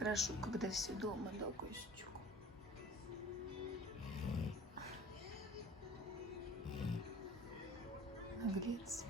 Хорошо, когда все дома, да, Костюк? Наглец.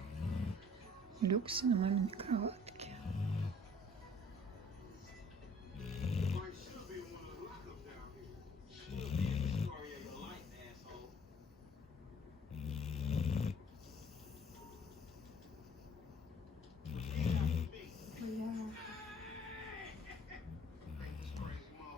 Легся на маминой кроватке.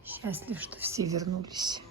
Счастлив, что все вернулись.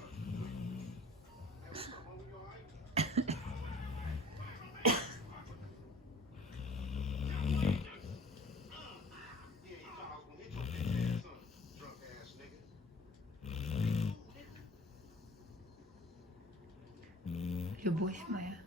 Любовь моя.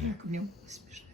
Как мне голос смешной.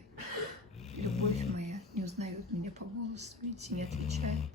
Любовь моя не узнает меня по голосу, ведь и не отвечает.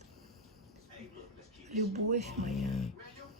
Любовь моя,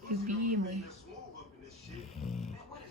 любимый.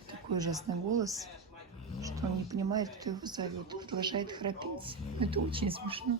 Такой ужасный голос, что он не понимает, кто его зовет, и продолжает храпеть. Это очень смешно.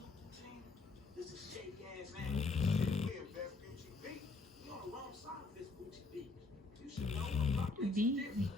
Любимый,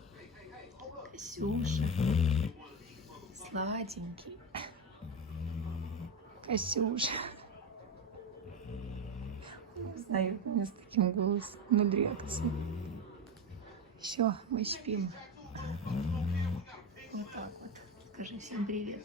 Косюша, сладенький, Косюша. Он узнает меня с таким голосом, ноль реакции. Все, мы спим. Вот так вот. Скажи всем привет.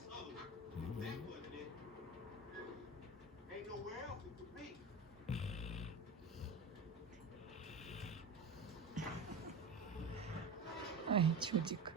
Ай, чудик.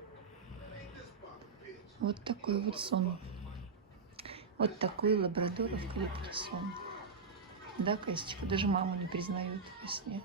Вот такой вот сон. Вот такой лабрадоров крепкий сон. Да, Костечка, даже маму не признают во сне.